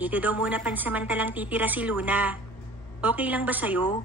Dito daw muna pansamantalang titira si Luna. Okay lang ba sa'yo?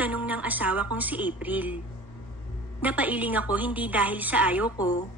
Tanong ng asawa kong si April. Napailing ako hindi dahil sa ayaw ko,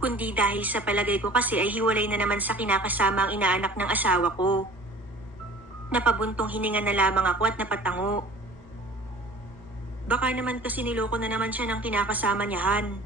kundi dahil sa palagay ko kasi ay hiwalay na naman sa kinakasama ang inaanak ng asawa ko. Napabuntong hininga na lamang ako at napatango. Baka naman kasi niloko na naman siya ng kinakasama niyahan.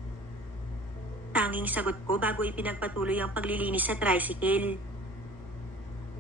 Tanging sagot ko bago ipinagpatuloy ang paglilinis sa tricycle.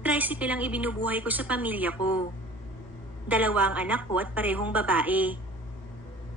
Tricycle ang ibinubuhay ko sa pamilya ko. 2 ang anak ko at parehong babae.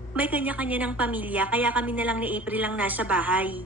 May kanya-kanya ng pamilya kaya kami na lang ni April lang nasa bahay.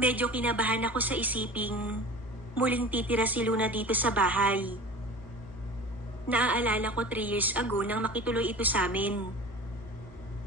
Medyo kinabahan ako sa isiping muling titira si Luna dito sa bahay. Naaalala ko 3 years ago nang makituloy ito sa amin.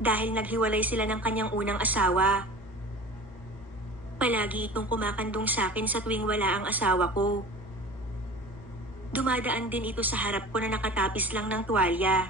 Dahil naghiwalay sila ng kanyang unang asawa. Palagi itong kumakandong sa akin sa tuwing wala ang asawa ko. Dumadaan din ito sa harap ko na nakatapis lang ng tuwalya.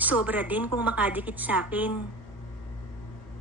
Sobra din kung makadikit sa akin.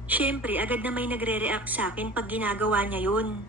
Siyempre, agad na may nagre-react sa akin pag ginagawa niya yun.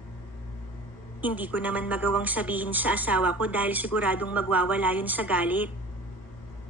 Hindi ko naman magawang sabihin sa asawa ko dahil siguradong magwawala yun sa galit.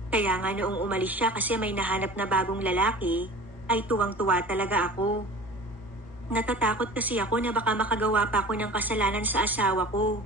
Kaya nga noong umalis siya kasi may nahanap na bagong lalaki, ay tuwang-tuwa talaga ako. Natatakot kasi ako na baka makagawa pa ako ng kasalanan sa asawa ko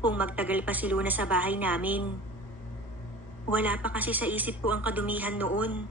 kung magtagal pa si Luna sa bahay namin. Wala pa kasi sa isip ko ang kadumihan noon.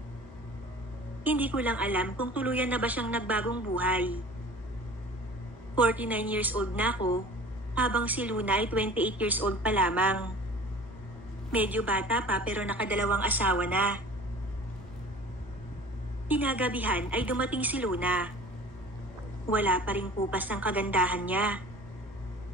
Hindi ko lang alam kung tuluyan na ba siyang nagbagong buhay. 49 years old na ako, habang si Luna ay 28 years old pa lamang. Medyo bata pa pero nakadalawang asawa na. Tinagabihan ay dumating si Luna. Wala pa ring pupas ng kagandahan niya.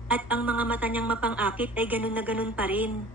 At ang mga mata niyang mapang-akit ay ganun na ganun pa rin.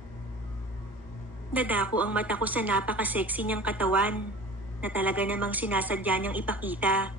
Nadako ang mata ko sa napaka-sexy niyang katawan na talaga namang sinasadya niyang ipakita.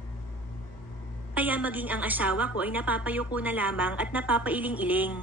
Kaya maging ang asawa ko ay napapayuko na lamang at napapailing-iling.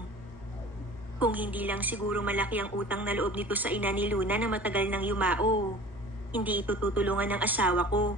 Kung hindi lang siguro malaki ang utang na loob nito sa ina ni Luna na matagal nang yumao, hindi ito tutulungan ng asawa ko.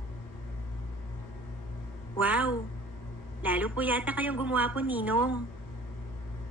Wow! Lalo po yata kayong gumawa po, Ninong.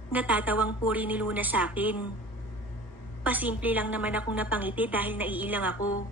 Natatawang puri ni Luna sa akin. Pasimple lang naman akong napangiti dahil naiilang ako.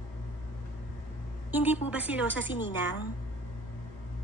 Hindi po ba silosa si Ninang?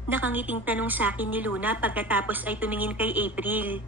Nakangiting tanong sa akin ni Luna pagkatapos ay tumingin kay April.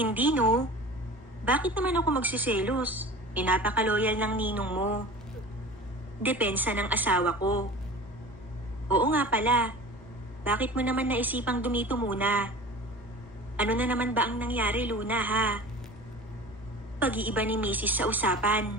Hindi no. Bakit naman ako magsiselos? Napaka-loyal ng ninong mo. Depensa ng asawa ko. Oo nga pala. Bakit mo naman naisipang dumito muna? Ano na naman ba ang nangyari, Luna, ha? Pag-iiba ni Mrs. sa usapan.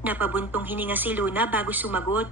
Napabuntong hininga si Luna bago sumagot.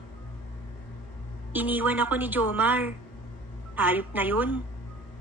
Iniwan ako ni Jomar. Hayop na yun.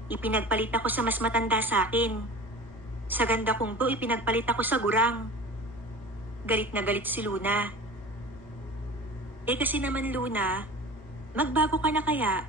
Ipinagpalit ako sa mas matanda sa akin. Sa ganda kong to, ipinagpalit ako sa gurang. Galit na galit si Luna. Kasi naman, Luna, magbago ka na kaya?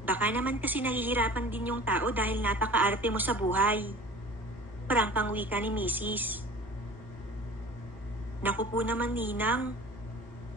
Baka naman kasi nahihirapan din yung tao dahil napaka-arte mo sa buhay. Prangkang wika ni Mrs. Naku po naman, Ninang.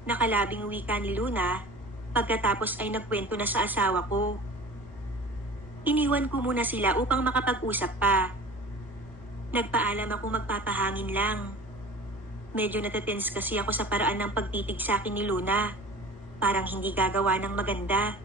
Nakalabing wika ni Luna pagkatapos ay nagkwento na sa asawa ko. Iniwan ko muna sila upang makapag-usap pa. Nagpaalam ako magpapahangin lang. Medyo natatense kasi ako sa paraan ng pagtitig sa akin ni Luna. Parang hindi gagawa ng maganda.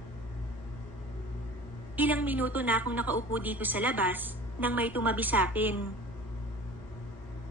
Ilang minuto na akong nakaupo dito sa labas nang may tumabi sa akin.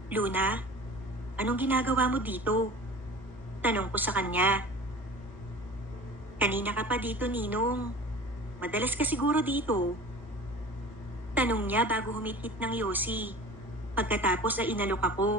Luna, anong ginagawa mo dito? Tanong ko sa kanya. Kanina ka pa dito, Ninong. Madalas ka siguro dito. Tanong niya bago humikit ng yosi. Pagkatapos ay inalok ako.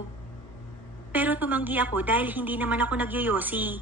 Pero tumanggi ako dahil hindi naman ako nagyoyosi.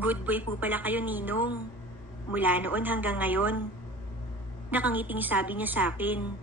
Good boy po pala kayo, Ninong. Mula noon hanggang ngayon. Nakangiting sabi niya sa akin.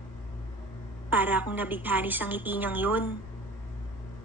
Para akong nabighani sa ngiti niyang yun.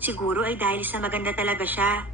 Siguro ay dahil sa maganda talaga siya.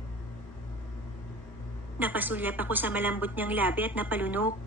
Napasulyap ako sa malambot niyang labi at napalunok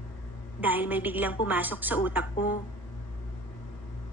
dahil may biglang pumasok sa utak ko.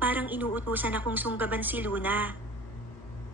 Parang inuutusan akong sunggaban si Luna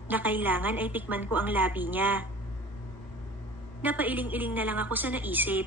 na kailangan ay tikman ko ang labi niya. Napailing-iling na lang ako sa naisip.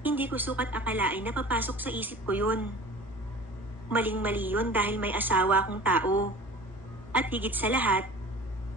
Hindi ko sukat akalain na papasok sa isip ko yun. Maling-mali yun dahil may asawa akong tao. At higit sa lahat,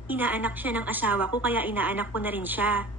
inaanak siya ng asawa ko kaya inaanak ko na rin siya.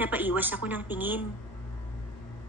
Napaiwas ako ng tingin.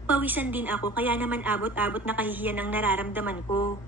Pawisan din ako kaya naman abot-abot na kahihiyan ang nararamdaman ko.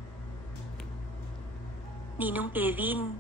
Ninong Kevin,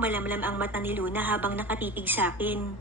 malamlam ang mata ni Luna habang nakatitig sa akin.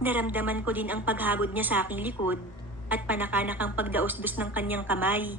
Naramdaman ko din ang paghagod niya sa aking likod at panakanak ang pagdaos-dos ng kanyang kamay.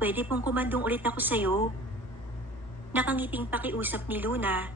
Pwede pong kumandong ulit ako sa'yo. Nakangiting pakiusap ni Luna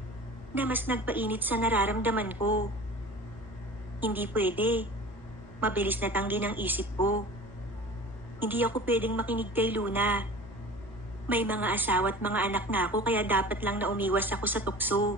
na mas nagpainit sa nararamdaman ko. Hindi pwede. Mabilis na tanggi ng isip ko. Hindi ako pwedeng makinig kay Luna. May mga asawa at mga anak na ako kaya dapat lang na umiwas ako sa tukso.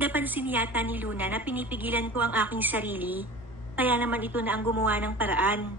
Napansin yata ni Luna na pinipigilan ko ang aking sarili, kaya naman ito na ang gumawa ng paraan.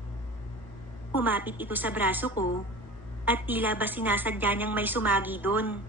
Pumapit ito sa braso ko at tila ba sinasadya niyang may sumagi doon.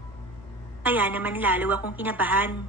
Kaya naman lalo akong kinabahan.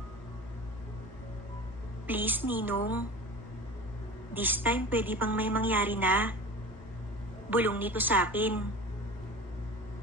Please, Ninong. This time pwede bang may mangyari na? Bulong nito sa akin.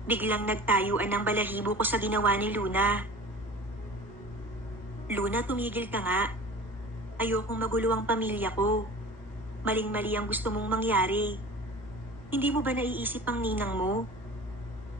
Biglang nagtayuan ang balahibo ko sa ginawa ni Luna. Luna, tumigil ka nga. Ayokong magulo ang pamilya ko. Maling-mali ang gusto mong mangyari. Hindi mo ba naiisip ang ninang mo?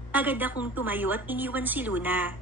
Agad akong tumayo at iniwan si Luna.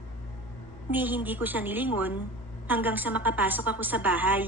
Hindi ko siya nilingon hanggang sa makapasok ako sa bahay.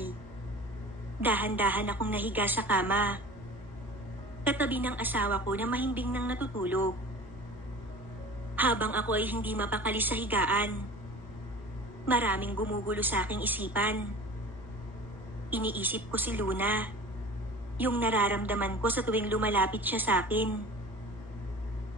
Dahan-dahan akong nahiga sa kama. Katabi ng asawa ko na mahimbing nang natutulog. Habang ako ay hindi mapakali sa higaan, maraming gumugulo sa aking isipan. Iniisip ko si Luna, yung nararamdaman ko sa tuwing lumalapit siya sa akin.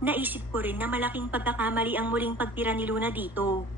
Naisip ko rin na malaking pagkakamali ang muling pagtira ni Luna dito.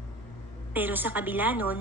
Pero sa kabila nun,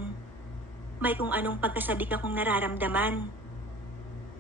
may kung anong pagkasabik akong nararamdaman.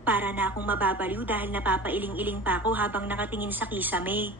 Para na akong mababaliw dahil napapailing-iling pa ako habang nakatingin sa kisame.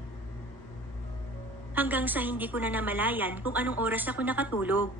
Hanggang sa hindi ko na namalayan kung anong oras ako nakatulog.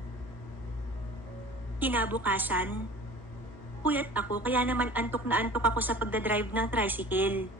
Kinabukasan, puyat ako kaya naman antok na antok ako sa pagdadrive ng tricycle.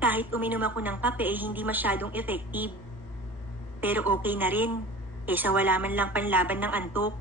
Kahit uminom ako ng kape ay hindi masyadong effective. Pero okay na rin, kaysa wala man lang panlaban ng antok.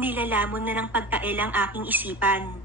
Nilalamon na ng pagkaelang aking isipan.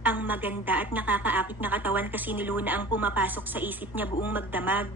Ang maganda at nakakaakit na katawan kasi ni Luna ang pumapasok sa isip niya buong magdamag.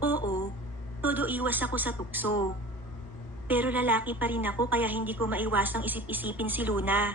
Oo, todo iwas ako sa tukso. Pero lalaki pa rin ako kaya hindi ko maiwasang isip-isipin si Luna.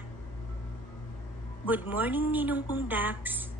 Good morning, Ninong kong Dax.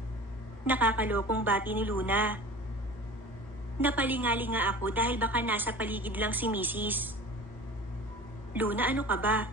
Nakakalokong bati ni Luna. Napalingali nga ako dahil baka nasa paligid lang si Mrs. Luna, ano ka ba?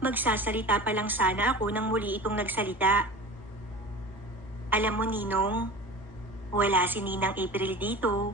Magsasalita pa lang sana ako nang muli itong nagsalita. Alam mo, Ninong, wala si Ninang April dito.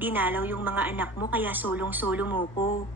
Dinalaw yung mga anak mo kaya solong-solo mo ko.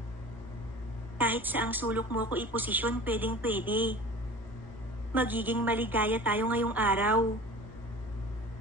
Kahit saang sulok mo ko iposisyon, pwedeng-pwede. Magiging maligaya tayo ngayong araw.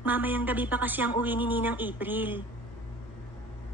Mamayang gabi pa kasi ang uwi ni Ninang April.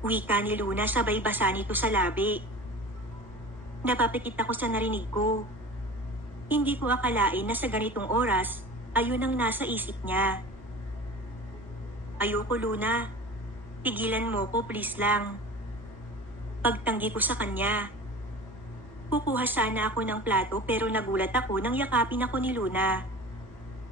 Wika ni Luna sabay basa nito sa labi. Napapikit ako sa narinig ko. Hindi ko akalain na sa ganitong oras, ayun ang nasa isip niya. Ayoko, Luna. Tigilan mo ko, please lang. Pagtanggi ko sa kanya. Kukuha sana ako ng plato pero nagulat ako nang yakapin ako ni Luna.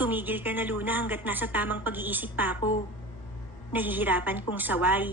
Tumigil ka na, Luna, hanggat nasa tamang pag-iisip pa ako. Nahihirapan kong saway.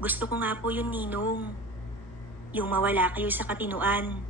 Gusto ko nga po yun, Ninong. Yung mawala kayo sa katinuan.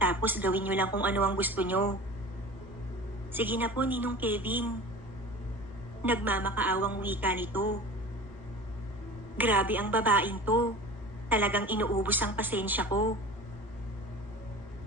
Tapos gawin nyo lang kung ano ang gusto nyo. Sige na po, Ninong Kevin. Nagmamakaawang wika nito. Grabe ang babaeng to. Talagang inuubos ang pasensya ko.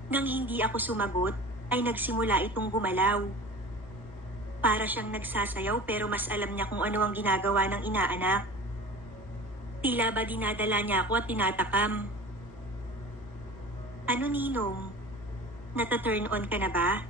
Nang hindi ako sumagot, ay nagsimula itong gumalaw. Para siyang nagsasayaw pero mas alam niya kung ano ang ginagawa ng inaanak. Tila ba dinadala niya ako at tinatakam. Ano, Ninong? Nata-turn on ka na ba?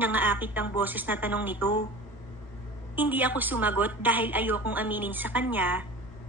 Nangaakit ang boses na tanong nito. Hindi ako sumagot dahil ayokong aminin sa kanya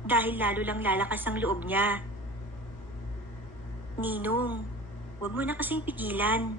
dahil lalo lang lalakas ang loob niya. Ninong, huwag mo na kasing pigilan.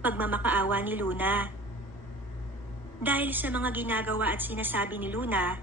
Pagmamakaawa ni Luna. Dahil sa mga ginagawa at sinasabi ni Luna,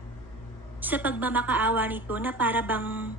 sa pagmamakaawa nito na para bang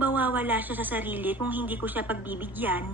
mawawala siya sa sarili kung hindi ko siya pagbibigyan,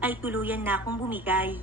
ay tuluyan na akong bumigay.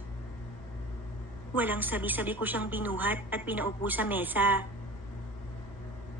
Walang sabi-sabi ko siyang binuhat at pinaupo sa mesa.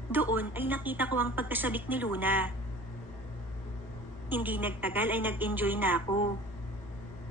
Doon ay nakita ko ang pagkasabik ni Luna. Hindi nagtagal ay nag-enjoy na ako.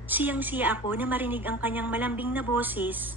Siyang-siya ako na marinig ang kanyang malambing na boses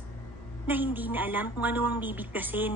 na hindi na alam kung ano ang bibigkasin.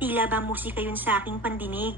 Tila ba musika yun sa aking pandinig.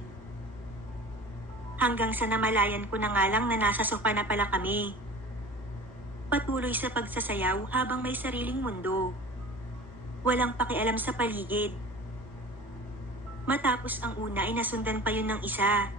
Hanggang sa namalayan ko na nga lang na nasa sofa na pala kami. Patuloy sa pagsasayaw habang may sariling mundo. Walang pakialam sa paligid. Matapos ang una ay nasundan pa yun ng isa.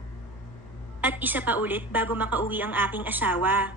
At isa pa ulit bago makauwi ang aking asawa.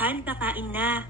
Han, kakain na.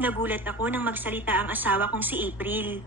Nagulat ako nang magsalita ang asawa kong si April.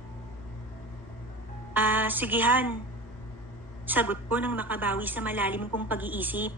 Sige Han. Sagot ko nang makabawi sa malalim kong pag-iisip.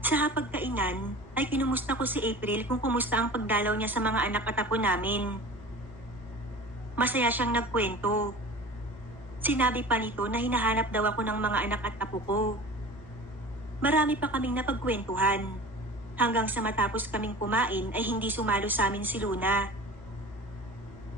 Sa hapagkainan ay kinumusta ko si April kung kumusta ang pagdalaw niya sa mga anak at apo namin. Masaya siyang nagkwento. Sinabi pa nito na hinahanap daw ako ng mga anak at apo ko. Marami pa kaming napagkwentuhan. Hanggang sa matapos kaming kumain ay hindi sumalo sa amin si Luna.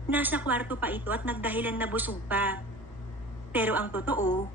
Nasa kwarto pa ito at nagdahilan na busog pa. Pero ang totoo,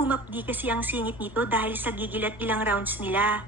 humapdi kasi ang singit nito dahil sa gigil at ilang rounds nila.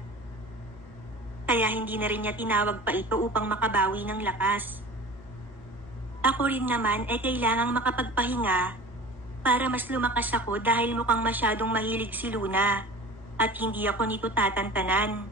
Kaya hindi na rin niya tinawag pa ito upang makabawi ng lakas. Ako rin naman ay kailangang makapagpahinga para mas lumakas ako dahil mukhang masyadong mahilig si Luna at hindi ako nito tatantanan.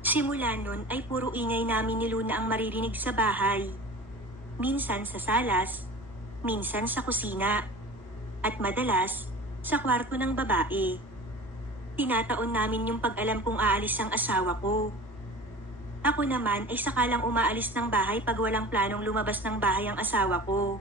Simula nun ay puro ingay namin ni Luna ang maririnig sa bahay. Minsan sa salas, minsan sa kusina, at madalas sa kwarto ng babae. Tinataon namin yung pag-alam kung aalis ang asawa ko. Ako naman ay sakalang umaalis ng bahay pag walang planong lumabas ng bahay ang asawa ko.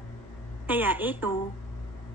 Kaya eto,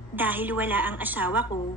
dahil wala ang asawa ko,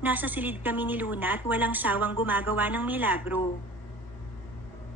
nasa silid kami ni Luna at walang sawang gumagawa ng milagro.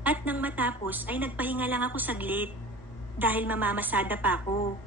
At nang matapos ay nagpahinga lang ako saglit dahil mamamasada pa ako.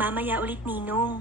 Mamaya ulit Ninong.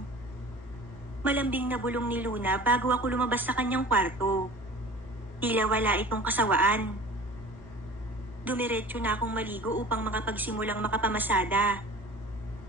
Malambing na bulong ni Luna bago ako lumabas sa kanyang kwarto. Tila wala itong kasawaan. Dumiretso na akong maligo upang makapagsimulang makapamasada.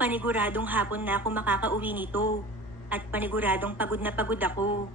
Paniguradong hapon na ako makakauwi nito at paniguradong pagod na pagod ako.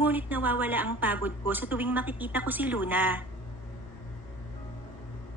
Ngunit nawawala ang pagod ko sa tuwing makikita ko si Luna.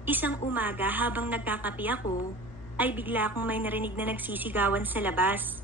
Isang umaga habang nagkakape ako, ay bigla akong may narinig na nagsisigawan sa labas.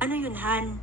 Ano yun, Han?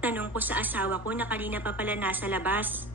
Tanong ko sa asawa ko na kanina pa pala nasa labas.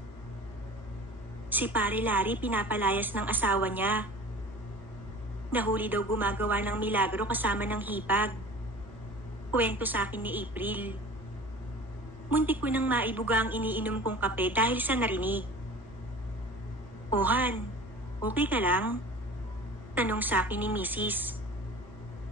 Si Pare Larry pinapalayas ng asawa niya. Nahuli daw gumagawa ng milagro kasama ng hipag. Kwento sa akin ni April. Muntik ko nang maibuga ang iniinom kong kape dahil sa narinig. Oh Han, okay ka lang? Tanong sa akin ni Mrs.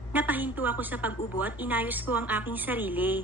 Napahinto ako sa pag-ubo at inayos ko ang aking sarili.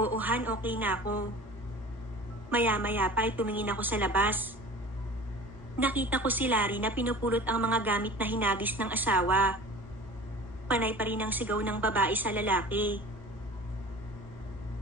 Oo Han, okay na ako. Maya-maya pa ay tumingin ako sa labas. Nakita ko si Larry na pinupulot ang mga gamit na hinagis ng asawa. Panay pa rin ang sigaw ng babae sa lalaki.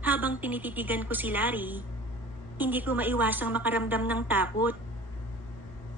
Habang tinititigan ko si Larry, hindi ko maiwasang makaramdam ng takot.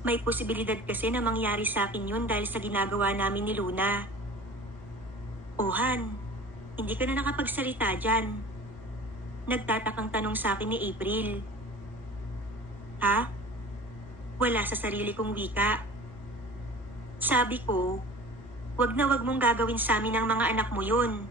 May posibilidad kasi na mangyari sa akin yun dahil sa ginagawa namin ni Luna. Oh Han, hindi ka na nakapagsalita dyan. Nagtatakang tanong sa akin ni April. Ha? Wala sa sarili kong wika. Sabi ko, wag na wag mong gagawin sa amin ng mga anak mo yun.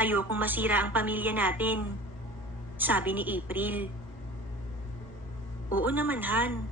Ayokong masira ang pamilya natin. Sabi ni April. Oo naman Han.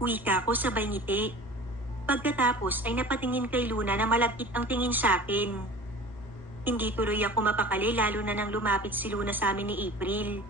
Wika ko sabay ngiti. Pagkatapos ay napatingin kay Luna na malagkit ang tingin sa akin. Hindi tuloy ako mapakali lalo na nang lumapit si Luna sa amin ni April.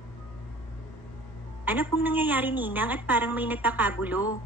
Ano pong nangyayari Ninang at parang may nagkakagulo?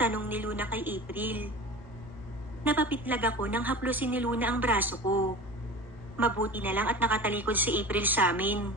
Tanong ni Luna kay April. Napapitlag ako nang haplusin ni Luna ang braso ko. Mabuti na lang at nakatalikod si April sa amin.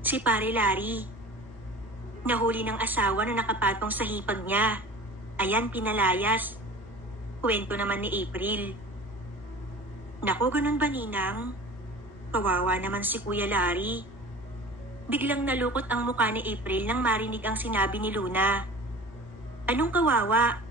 Si Pare Larry. Nahuli ng asawa na nakapatong sa hipag niya. Ayan, pinalayas. Kwento naman ni April. Naku, ganun ba, Ninang? Kawawa naman si Kuya Larry. Biglang nalukot ang mukha ni April nang marinig ang sinabi ni Luna. Anong kawawa?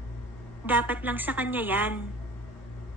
Dapat lang sa kanya yan.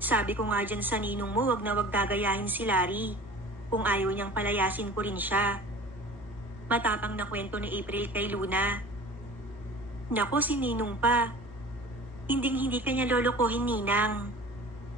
Sabi ko nga dyan sa ninong mo, wag na wag gagayahin si Larry. Kung ayaw niyang palayasin ko rin siya. Matapang na kwento ni April kay Luna. Nako, si Ninong pa. Hindi kanya lolokohin, Ninang.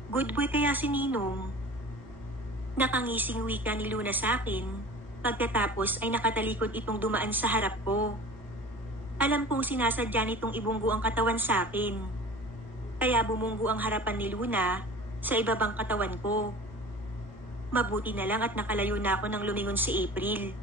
Good boy kaya si Ninong. Nakangising wika ni Luna sa akin. Pagkatapos ay nakatalikod itong dumaan sa harap ko. Alam kong sinasadya nitong ibunggo ang katawan sa akin. Kaya bumunggo ang harapan ni Luna sa ibabang katawan ko. Mabuti na lang at nakalayo na ako nang lumingon si April.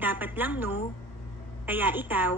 Dapat lang, no? Kaya ikaw,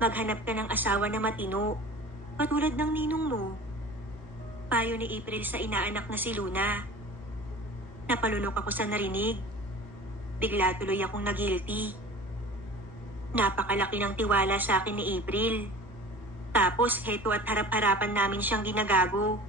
maghanap ka ng asawa na matino, katulad ng ninong mo. Payo ni April sa inaanak na si Luna. Napalunok ako sa narinig. Bigla tuloy akong nagilty. Napakalaki ng tiwala sa akin ni April. Tapos heto at harap-harapan namin siyang ginagago.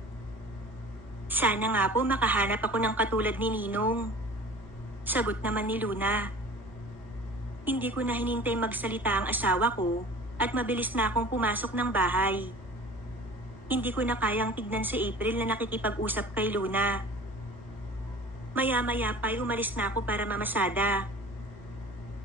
Sana nga po makahanap ako ng katulad ni Ninong. Sagot naman ni Luna. Hindi ko na hinintay magsalita ang asawa ko at mabilis na akong pumasok ng bahay. Hindi ko na kayang tignan si April na nakikipag-usap kay Luna. Maya-maya pa'y umalis na ako para mamasada.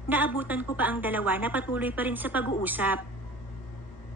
Naabutan ko pa ang dalawa na patuloy pa rin sa pag-uusap.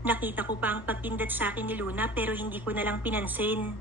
Nakita ko pa ang pagpindat sa akin ni Luna pero hindi ko na lang pinansin.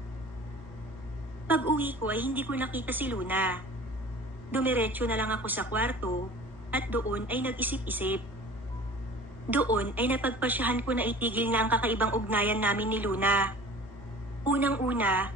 Pag-uwi ko ay hindi ko nakita si Luna. Dumiretso na lang ako sa kwarto at doon ay nag-isip-isip. Doon ay napagpasyahan ko na itigil na ang kakaibang ugnayan namin ni Luna. Unang-una,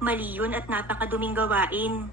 mali yun at napakaduming gawain.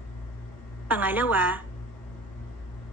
Pangalawa,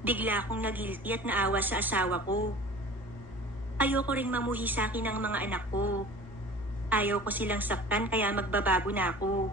bigla akong nagilty at naawa sa asawa ko. Ayoko ring mamuhi sa akin ng mga anak ko. Ayaw ko silang saktan kaya magbabago na ako.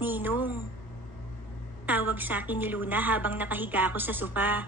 Ninong, tawag sa akin ni Luna habang nakahiga ako sa sofa.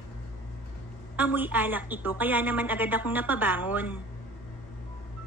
Amoy alak ito kaya naman agad akong napabangon.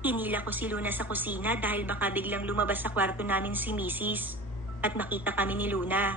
Hinila ko si Luna sa kusina dahil baka biglang lumabas sa kwarto namin si Mrs. at makita kami ni Luna.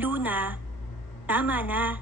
Luna, tama na.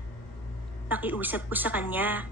Pakiusap ko sa kanya.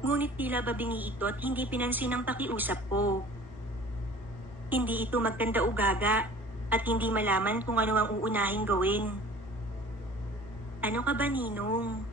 Ngunit tila babingi ito at hindi pinansin ang pakiusap ko. Hindi ito magkanda o gaga at hindi malaman kung ano ang uunahing gawin. Ano ka ba, Ninong?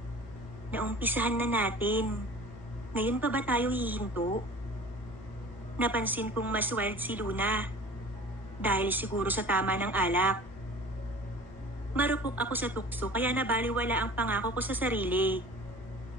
Naumpisahan na natin. Ngayon pa ba tayo hihinto? Napansin kong mas wild si Luna. Dahil siguro sa tama ng alak. Marupok ako sa tukso kaya nabaliwala ang pangako ko sa sarili.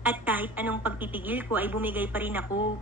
At kahit anong pagpipigil ko ay bumigay pa rin ako.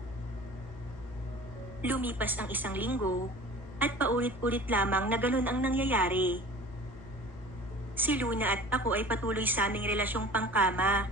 Lumipas ang 1 linggo at paulit-ulit lamang na ganun ang nangyayari. Si Luna at ako ay patuloy sa aming relasyong pangkama.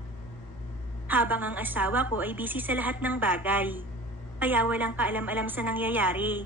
Habang ang asawa ko ay busy sa lahat ng bagay, kaya walang kaalam-alam sa nangyayari.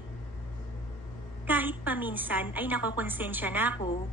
Kahit paminsan ay nakokonsensya na ako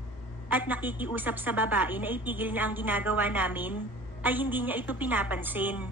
at nakikiusap sa babae na itigil na ang ginagawa namin, ay hindi niya ito pinapansin.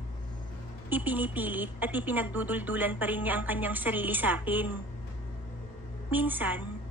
Ipinipilit at ipinagduduldulan pa rin niya ang kanyang sarili sa akin. Minsan,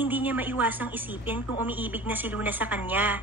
hindi niya maiwasang isipin kung umiibig na si Luna sa kanya.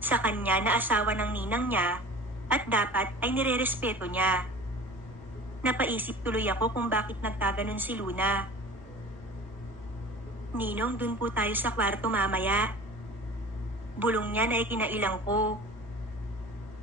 Sa kanya na asawa ng ninang niya at dapat ay nirerespeto niya. Napaisip tuloy ako kung bakit nagkaganon si Luna. Ninong, dun po tayo sa kwarto mamaya. Bulong niya na ikinailang ko.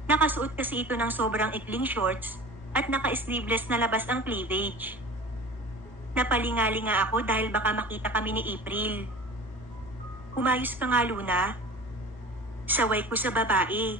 Nakasuot kasi ito ng sobrang ikling shorts at naka-sleeveless na labas ang cleavage. Napalingali nga ako dahil baka makita kami ni April. Umayos ka nga, Luna. Saway ko sa babae.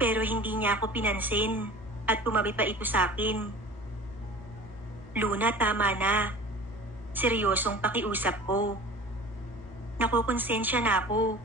Pero hindi niya ako pinansin at tumabi pa ito sa akin. Luna, tama na. Seryosong pakiusap ko. Nakukonsensya na ako.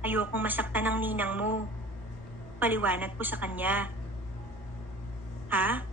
Ayokong masaktan ng ninang mo. Paliwanag ko sa kanya. Ha?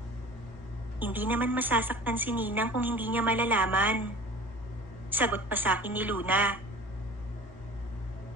Hindi naman masasaktan si ninang kung hindi niya malalaman. Sagot pa sa akin ni Luna.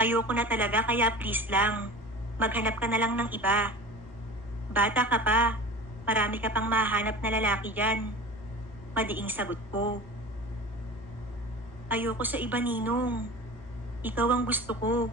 Ayoko na talaga kaya please lang. Maghanap ka na lang ng iba. Bata ka pa. Marami ka pang mahanap na lalaki dyan. Madiing sagot ko. Ayoko sa iba, Ninong. Ikaw ang gusto ko.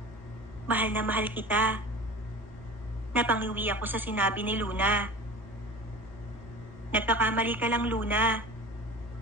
Mahal na mahal kita. Napangiwi ako sa sinabi ni Luna. Nagkakamali ka lang, Luna.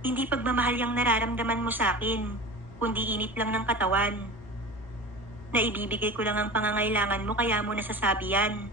Hindi pagmamahal yung nararamdaman mo sa akin, kundi init lang ng katawan. Naibibigay ko lang ang pangangailangan mo kaya mo nasasabi yan.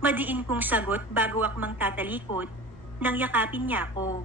Madiin kong sagot bago akmang tatalikod nang yakapin niya ako.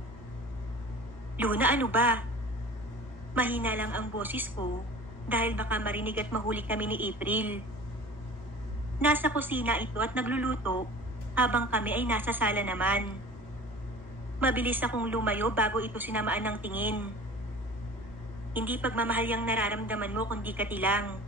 Luna, ano ba? Mahina lang ang boses ko dahil baka marinig at mahuli kami ni April. Nasa kusina ito at nagluluto habang kami ay nasa sala naman. Mabilis akong lumayo bago ito sinamaan ng tingin. Hindi pagmamahal yung nararamdaman mo kundi katilang.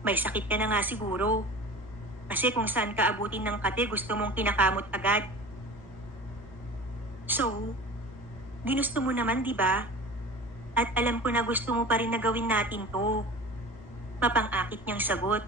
May sakit ka na nga siguro. Kasi kung saan ka abutin ng kate gusto mong kinakamot agad. So, ginusto mo naman, di ba? At alam ko na gusto mo pa rin na gawin natin to. Mapang-akit niyang sagot.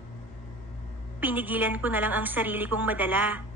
Pinigilan ko na lang ang sarili kong madala.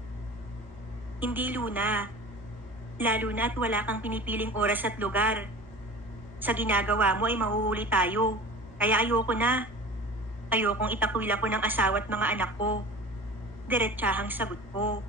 Hindi, Luna. Lalo na at wala kang pinipiling oras at lugar. Sa ginagawa mo ay mahuhuli tayo. Kaya ayoko na. Ayokong itakwil ako ng asawa at mga anak ko. Diretsahang sagot ko.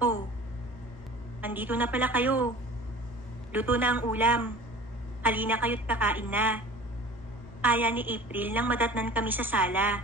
Oh, andito na pala kayo. Luto na ang ulam. Halina kayo't kakain na. Aya ni April nang madatnan kami sa sala.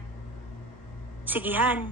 Sigihan.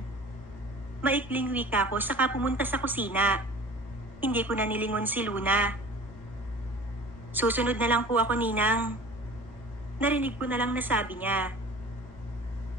Maikling wika ko saka pumunta sa kusina. Hindi ko na nilingon si Luna. Susunod na lang po ako, Ninang. Narinig ko na lang nasabi niya.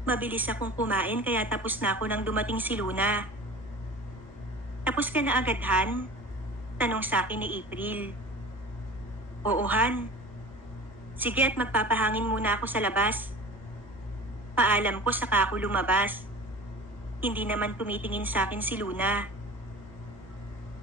Mabilis akong kumain kaya tapos na ako nang dumating si Luna. Tapos ka na agad, Han? Tanong sa akin ni April. Oo, Han. Sige at magpapahangin muna ako sa labas. Paalam ko saka ako lumabas. Hindi naman tumitingin sa akin si Luna.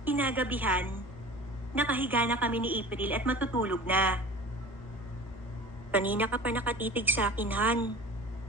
Inagabihan, nakahiga na kami ni April at matutulog na. Kanina ka pa nakatitig sa akin, Han.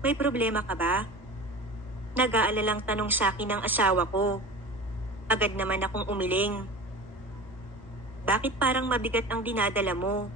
May problema ka ba? Nag-aalalang tanong sa akin ng asawa ko. Agad naman akong umiling. Bakit parang mabigat ang dinadala mo?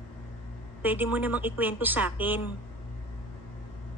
Pwede mo namang ikwento sa akin.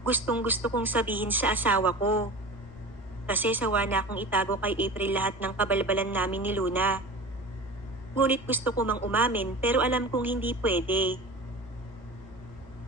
Gustong gusto kong sabihin sa asawa ko. Kasi sawa na akong itago kay April lahat ng kabalbalan namin ni Luna. Ngunit gusto ko mang umamin pero alam kong hindi pwede.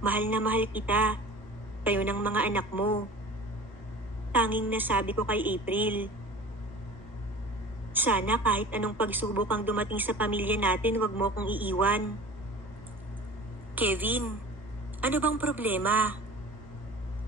Mahal na mahal kita. Kayo ng mga anak mo. Tanging nasabi ko kay April. Sana kahit anong pagsubok ang dumating sa pamilya natin, wag mo kong iiwan. Kevin, ano bang problema?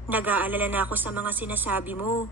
Nag-aalala na ako sa mga sinasabi mo.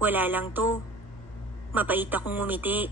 Wala lang to. Mapait akong ngumiti.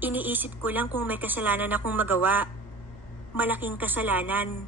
Iniisip ko lang kung may kasalanan akong magawa. Malaking kasalanan.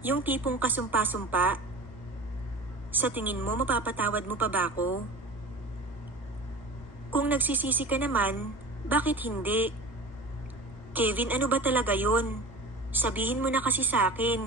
Yung tipong kasumpa-sumpa. Sa tingin mo, mapapatawad mo pa ba ako? Kung nagsisisi ka naman, bakit hindi? Kevin, ano ba talaga yun? Sabihin mo na kasi sa akin.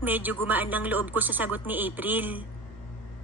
Medyo gumaan ng loob ko sa sagot ni April.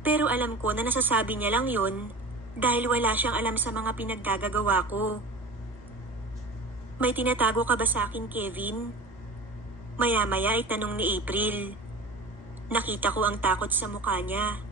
Pero alam ko na nasasabi niya lang yun dahil wala siyang alam sa mga pinaggagawa ko. May tinatago ka ba sa akin, Kevin? Maya-maya ay tanong ni April. Nakita ko ang takot sa mukha niya.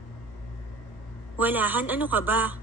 Walahan, ano ka ba?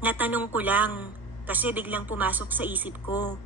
Natanong ko lang kasi biglang pumasok sa isip ko.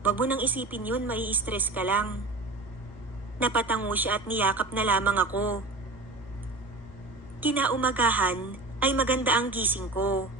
Wag mo nang isipin yun, mai-stress ka lang. Napatango siya at niyakap na lamang ako. Kinaumagahan ay maganda ang gising ko.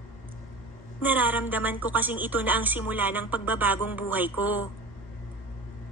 Nararamdaman ko kasing ito na ang simula ng pagbabagong buhay ko.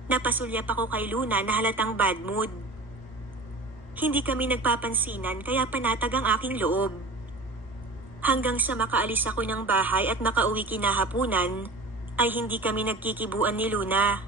Napasulyap ako kay Luna na halatang bad mood. Hindi kami nagpapansinan kaya panatag ang aking loob. Hanggang sa makaalis ako ng bahay at makauwi kinahapunan, ay hindi kami nagkikibuan ni Luna.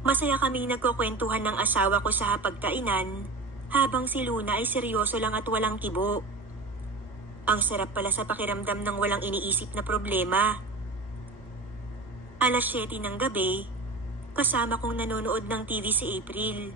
Masaya kaming nagkukwentuhan ng asawa ko sa hapagkainan, habang si Luna ay seryoso lang at walang kibo. Ang sarap pala sa pakiramdam ng walang iniisip na problema. 7:00 ng gabi, kasama kong nanonood ng TV si April.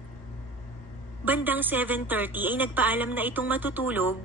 Bandang 7:30 ay nagpaalam na itong matutulog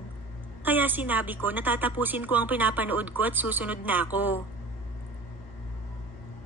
Kaya sinabi ko na tatapusin ko ang pinapanood ko at susunod na ako.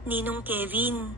Ninong Kevin,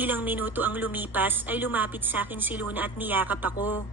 ilang minuto ang lumipas ay lumapit sa akin si Luna at niyakap ako.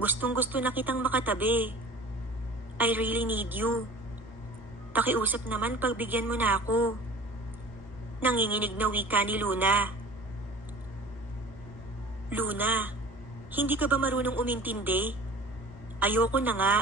Gustong-gusto na kitang makatabi. I really need you. Pakiusap naman, pagbigyan mo na ako. Nanginginig na wika ni Luna. Luna, hindi ka ba marunong umintindi? Ayoko na nga.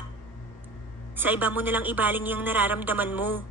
Sa iba mo nalang ibaling yung nararamdaman mo.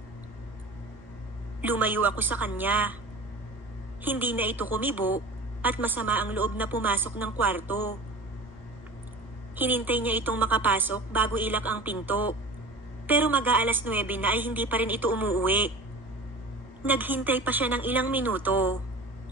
Lumayo ako sa kanya. Hindi na ito kumibo at masama ang loob na pumasok ng kwarto. Hinintay niya itong makapasok bago ilak ang pinto. Pero mag-aalas 9 na ay hindi pa rin ito umuuwi. Naghintay pa siya ng ilang minuto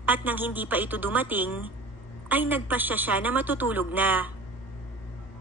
at nang hindi pa ito dumating, ay nagpasya siya na matutulog na.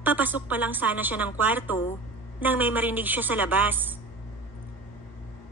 Papasok pa lang sana siya ng kwarto nang may marinig siya sa labas.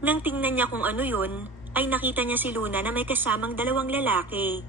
Nang tingnan niya kung ano yun, ay nakita niya si Luna na may kasamang dalawang lalaki.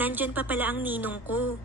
Nandyan pa pala ang ninong ko.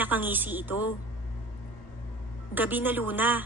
Nakangisi ito. Gabi na, Luna.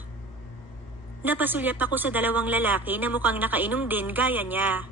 Napasulyap ako sa dalawang lalaki na mukhang nakainom din gaya niya.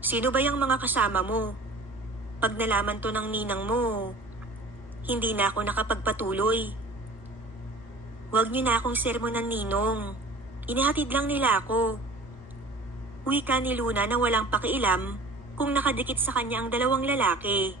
Sino ba yung mga kasama mo? Pag nalaman to ng ninang mo, hindi na ako nakapagpatuloy. Huwag niyo na akong sermonan, ninong. Inihatid lang nila ako. Wika ni Luna na walang pakialam kung nakadikit sa kanya ang dalawang lalaki.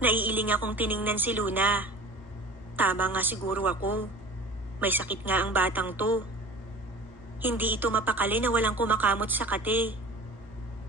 Naiiling akong tiningnan si Luna. Tama nga siguro ako. May sakit nga ang batang to. Hindi ito mapakali na walang kumakamot sa kate.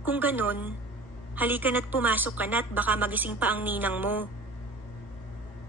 Kung ganon, halika na't pumasok ka na't baka magising pa ang ninang mo.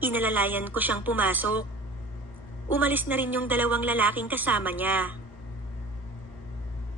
Inalalayan ko siyang pumasok. Umalis na rin yung dalawang lalaking kasama niya.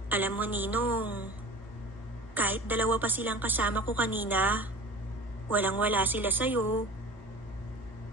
Alam mo, ninong, kahit dalawa pa silang kasama ko kanina, walang-wala sila sa'yo.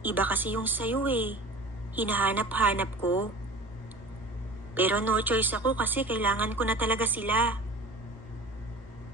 Iba kasi yung sa'yo eh. Hinahanap-hanap ko. Pero no choice ako kasi kailangan ko na talaga sila.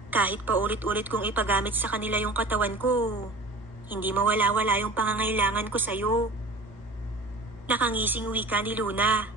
Kahit pa ulit-ulit kong ipagamit sa kanila yung katawan ko, hindi mawala-wala yung pangangailangan ko sa'yo. Nakangising wika ni Luna.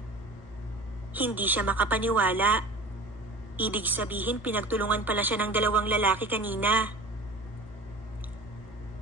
Hindi siya makapaniwala. Ibig sabihin pinagtulungan pala siya ng dalawang lalaki kanina.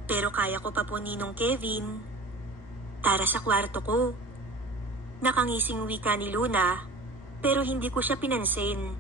Pero kaya ko pa po, Ninong Kevin. Tara sa kwarto ko. Nakangising wika ni Luna, pero hindi ko siya pinansin.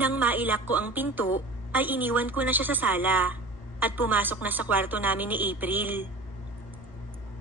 Nang mailak ko ang pinto, ay iniwan ko na siya sa sala at pumasok na sa kwarto namin ni April.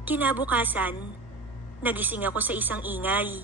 Kinabukasan, nagising ako sa isang ingay.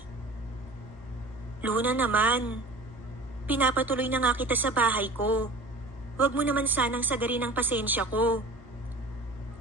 Luna naman, pinapatuloy na nga kita sa bahay ko. Huwag mo naman sanang sagarin ang pasensya ko.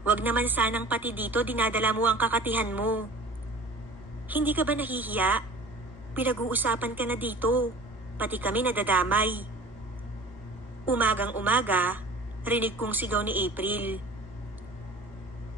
Huwag naman sanang pati dito dinadala mo ang kakatihan mo. Hindi ka ba nahihiya? Pinag-uusapan ka na dito, pati kami nadadamay. Umagang-umaga, rinig kong sigaw ni April.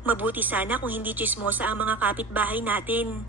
Mabuti sana kung hindi tsismosa ang mga kapitbahay natin.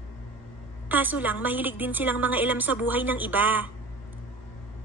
Kaso lang mahilig din silang mga ilam sa buhay ng iba.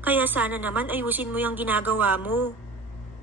Kaya sana naman ayusin mo yung ginagawa mo.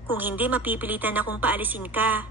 Kung hindi mapipilitan akong paalisin ka.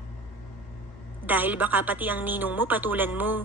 Dahil baka pati ang ninong mo patulan mo.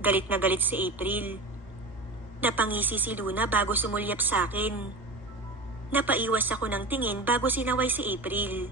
Galit na galit si April. Napangisi si Luna bago sumulyap sa akin. Napaiwas ako ng tingin bago sinaway si April.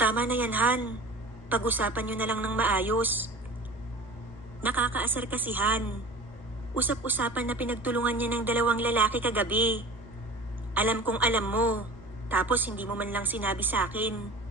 Tama na yan, Han. Pag-usapan nyo na lang ng maayos. Nakakaasar kasi, Han. Usap-usapan na pinagtulungan niya ng dalawang lalaki kagabi. Alam kong alam mo, tapos hindi mo man lang sinabi sa akin.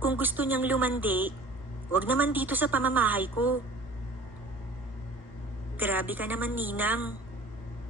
Kung gusto niyang lumandi, wag naman dito sa pamamahay ko. Grabe ka naman, Ninang.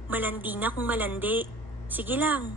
Malandi na kung malandi. Sige lang.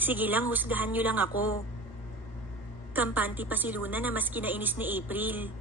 Sige lang, husgahan niyo lang ako. Kampante pa si Luna na mas kinainis ni April.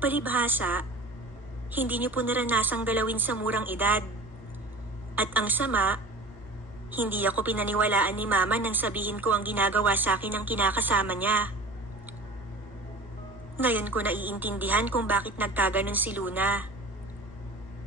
Palibhasa, hindi niyo po naranasang galawin sa murang edad. At ang sama, hindi ako pinaniwalaan ni Mama nang sabihin ko ang ginagawa sa akin ng kinakasama niya. Ngayon ko naiintindihan kung bakit nagkaganon si Luna.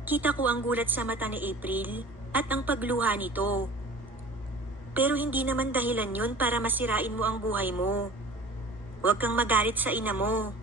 Kita ko ang gulat sa mata ni April at ang pagluha nito. Pero hindi naman dahilan yun para masirain mo ang buhay mo. Huwag kang magalit sa ina mo.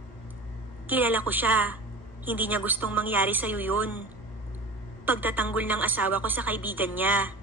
Kilala ko siya. Hindi niya gustong mangyari sa'yo yun. Pagtatanggol ng asawa ko sa kaibigan niya.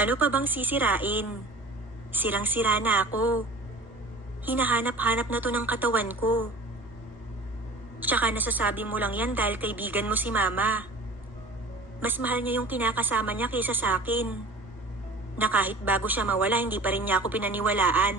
Ano pa bang sisirain? Sirang-sira na ako. Hinahanap-hanap na to ng katawan ko. Tsaka nasasabi mo lang yan dahil kaibigan mo si Mama. Mas mahal niya yung kinakasama niya kaysa sa akin. Na kahit bago siya mawala, hindi pa rin niya ako pinaniwalaan.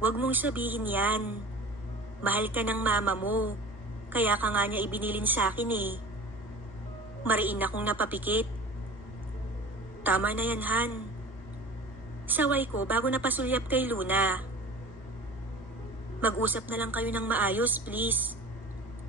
Huwag mong sabihin yan. Mahal ka ng mama mo. Kaya ka nga niya ibinilin sa akin eh. Mariin akong napapikit. Tama na yan, Han. Saway ko bago napasulyap kay Luna. Mag-usap na lang kayo ng maayos, please.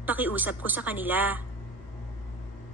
Pakiusap ko sa kanila.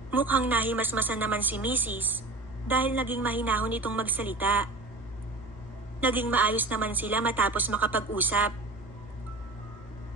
Mukhang nahimasmasan naman si Mrs. dahil naging mahinahon itong magsalita. Naging maayos naman sila matapos makapag-usap.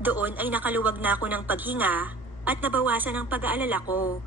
Doon ay nakaluwag na ako ng paghinga at nabawasan ang pag-aalala ko.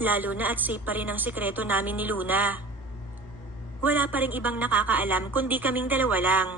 Lalo na at safe pa rin ang sikreto namin ni Luna. Wala pa rin ibang nakakaalam kundi kaming dalawa lang.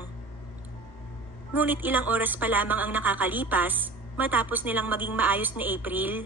Ngunit ilang oras pa lamang ang nakakalipas matapos nilang maging maayos ni April.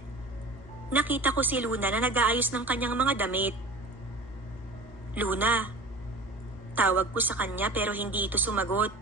Nakita ko si Luna na nag-aayos ng kanyang mga damit. Luna, tawag ko sa kanya pero hindi ito sumagot.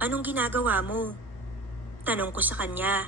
Anong ginagawa mo? Tanong ko sa kanya.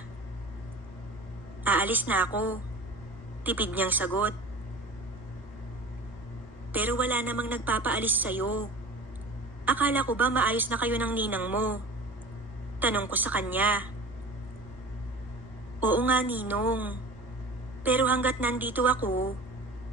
Aalis na ako. Tipid niyang sagot. Pero wala namang nagpapaalis sa'yo. Akala ko ba maayos na kayo ng ninang mo? Tanong ko sa kanya. Oo nga, Ninong. Pero hanggat nandito ako,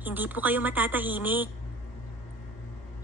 hindi po kayo matatahimik.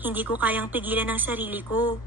Hindi ko kayang pigilan ang sarili ko.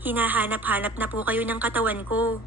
Hinahanap-hanap na po kayo ng katawan ko.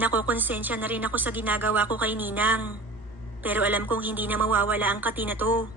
Nakokonsensya na rin ako sa ginagawa ko kay Ninang. Pero alam kong hindi na mawawala ang kati na to.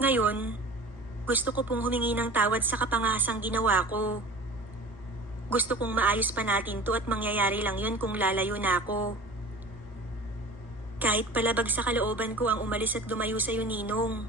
Ngayon, gusto ko pong humingi ng tawad sa kapangahasang ginawa ko. Gusto kong maayos pa natin to at mangyayari lang yun kung lalayo na ako. Kahit palabag sa kalooban ko ang umalis at lumayo sa'yo, Ninong,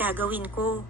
gagawin ko.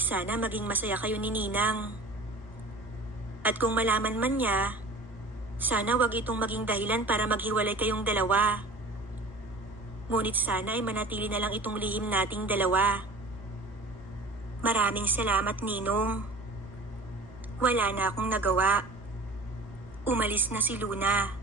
Sana maging masaya kayo ni Ninang. At kung malaman man niya, sana wag itong maging dahilan para maghiwalay kayong dalawa. Ngunit sana ay manatili na lang itong lihim nating dalawa. Maraming salamat, Ninong. Wala na akong nagawa. Umalis na si Luna.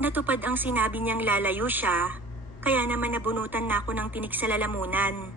Natupad ang sinabi niyang lalayo siya, kaya naman nabunutan na ako ng tinik sa lalamunan.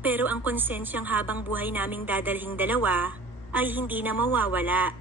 Pero ang konsensyang habang buhay naming dadalhing dalawa ay hindi na mawawala.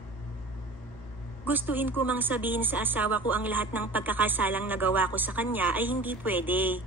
Gustuhin ko mang sabihin sa asawa ko ang lahat ng pagkakasalang nagawa ko sa kanya ay hindi pwede.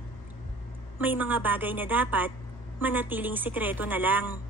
May mga bagay na dapat manatiling sikreto na lang.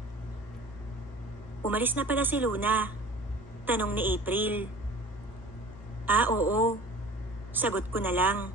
Umalis na pala si Luna. Tanong ni April. Oo. Sagot ko na lang.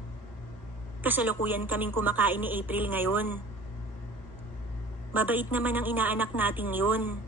Kasalukuyan kaming kumakain ni April ngayon. Mabait naman ang inaanak nating yun.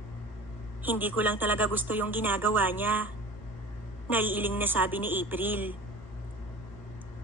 Hindi ko lang talaga gusto yung ginagawa niya. Naiiling na sabi ni April.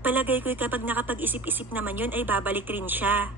Palagay ko'y kapag nakapag-isip-isip naman yun ay babalik rin siya.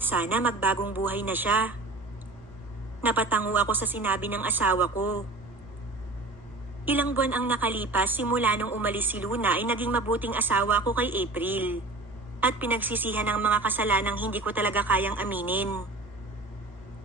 Sana magbagong buhay na siya. Napatango ako sa sinabi ng asawa ko. Ilang buwan ang nakalipas simula nung umalis si Luna ay naging mabuting asawa ko kay April. At pinagsisihan ng mga kasalanang hindi ko talaga kayang aminin.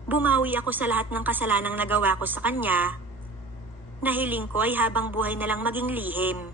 Bumawi ako sa lahat ng kasalanang nagawa ko sa kanya. Nahiling ko ay habang buhay na lang maging lihim.